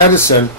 Medicine,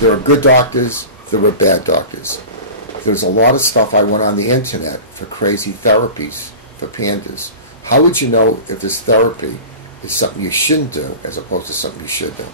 there are good doctors, there are bad doctors. There's a lot of stuff I went on the internet for crazy therapies for pandas. How would you know if this therapy is something you shouldn't do as opposed to something you should do?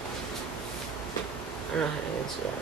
I don't know how to answer that.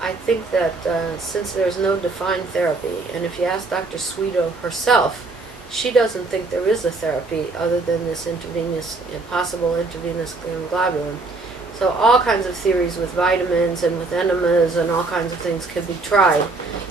I think that since there's no defined therapy, and if you ask Dr. Sweeto herself, she doesn't think there is a therapy other than this possible intravenous globulin. So all kinds of theories with vitamins and with enemas and all kinds of things could be tried.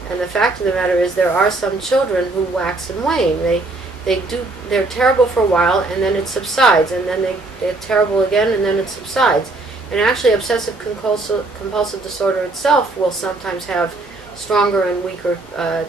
And the fact of the matter is there are some children who wax and wane. They're terrible for a while and then it subsides, and then they're terrible again and then it subsides. And actually obsessive compulsive disorder itself will sometimes have stronger and weaker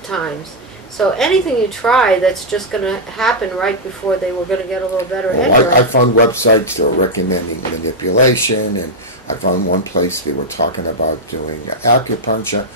times. So anything you try that's just going to happen right before they were going to get a little better anyway. I found websites that were recommending manipulation, and I found one place they were talking about doing acupuncture.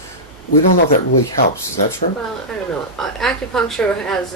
We don't know if that really helps. Is that true? Well, I don't know. Acupuncture has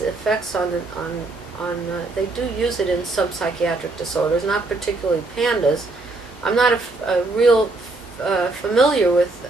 effects on they do use it in some psychiatric disorders, not particularly pandas. I'm not a real familiar with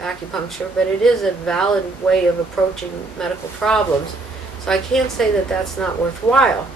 acupuncture, but it is a valid way of approaching medical problems. So I can't say that that's not worthwhile.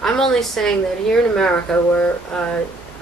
I'm only saying that here in America, where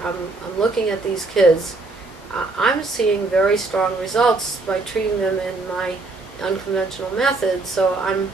I'm looking at these kids, I'm seeing very strong results by treating them in my unconventional method. So I'm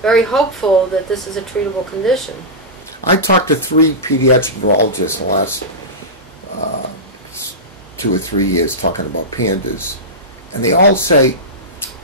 very hopeful that this is a treatable condition. I talked to 3 pediatric neurologists in the last 2 or 3 years talking about pandas, and they all say,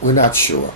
we're not sure.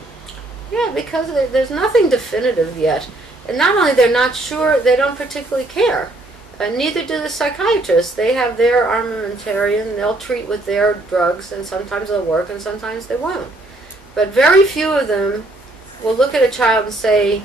Yeah, because there's nothing definitive yet. And not only they're not sure, they don't particularly care. Neither do the psychiatrists. They have their armamentarium, they'll treat with their drugs, and sometimes they'll work and sometimes they won't. But very few of them will look at a child and say,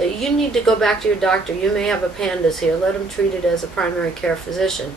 you need to go back to your doctor, you may have a pandas here, let him treat it as a primary care physician.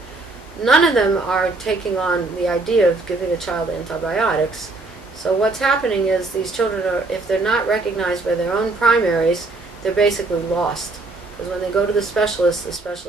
None of them are taking on the idea of giving a child antibiotics. So what's happening is these children are, if they're not recognized by their own primaries, they're basically lost. Because when they go to the specialists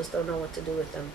don't know what to do with them.